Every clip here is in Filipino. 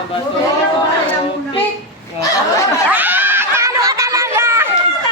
Pick. Talo ka talaga!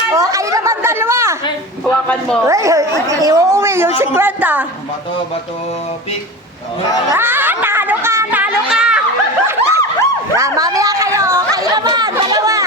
O, kayo naman dalawa. Hawakan mo. Uy, iuuwi yung 50. Bato, pick. Talo ka, talo ka! Mamaya kayo, o, kayo naman, dalawa.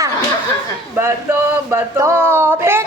Bato. Topik!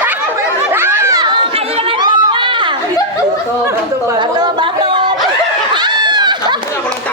Kayo naman dalawa. Bato.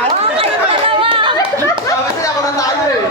O, kayo dalawa. Kasi ako lang tayo eh.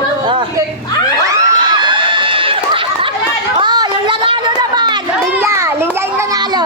Oh, yung nanalo naman. Linya yung nanalo.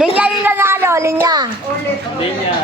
Linya yung nanalo, linya.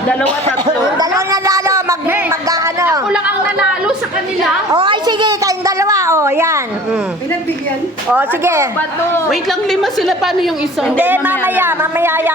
Dalawa, tatlo. Yung dalawang nanalo, mag-ano. Ako lang ang nanalo sa kanila. Oh, ay sige, kayong dalawa. Oh, yan. Oh, sige. Bato. Wait lang, 5 sila. Paano yung isa? Hindi, mamaya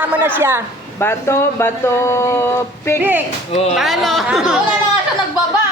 mo na siya. Bato, pick. Paano? Wala na nga siya nagbaba.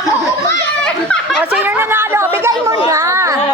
O, sino nanalo? Bigay mo na.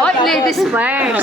Oh, ladies first.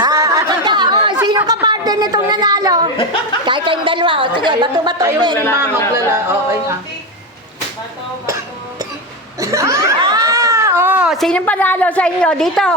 Sino ka partner nitong nanalo? Kahit kayong dalawa. O, sige, bato-bato. Ayaw ni mama maglala. Okay. Sino panalo sa inyo? Dito.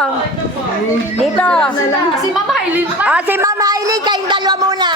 Si Mama Aileen pa. Si Mama Aileen, kayong dalawa muna.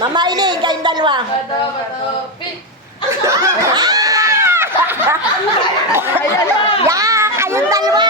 Mama Aileen, kayong dalawa. Kayong dalawa.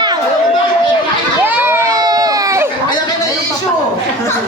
Yay! Kaya kayo na-issue.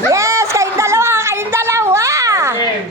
Yes, kayong dalawa.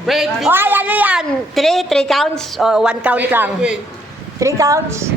Wait. O, ay, ano yan? 3 counts? O, 1 count lang? 3 counts?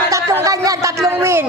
Tatlong ganyan, tatlong win.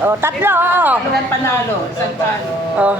O, tatlo, oo. Ilan panalo? Isang talo. O.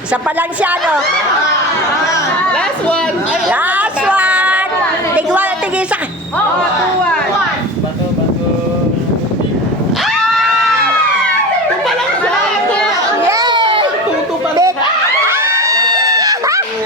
Isa pa lang siya, no? Last one. Last one! Tig-isa. Yay! Tuto pa.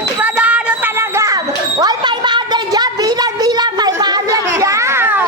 Panalo talaga! Why 500 dyan? Bilang, 500 dyan!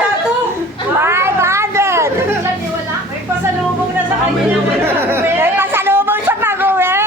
500! May pasalubong na sa kanila. May pasalubong sa pag-uwi!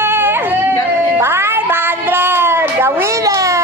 500! The winner!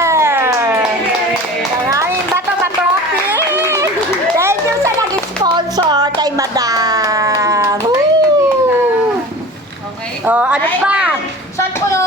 Maraming bato-batropi! Thank you sa nag-sponsor kay Madam! Woo! Oh, ano pa? Shot ko no.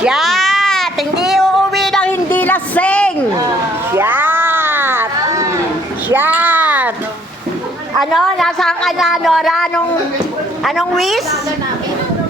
Shot! Hindi uuwi ng hindi lasing! Shot! Shot! Ano? Nasaan ka na, Nora? Anong wish?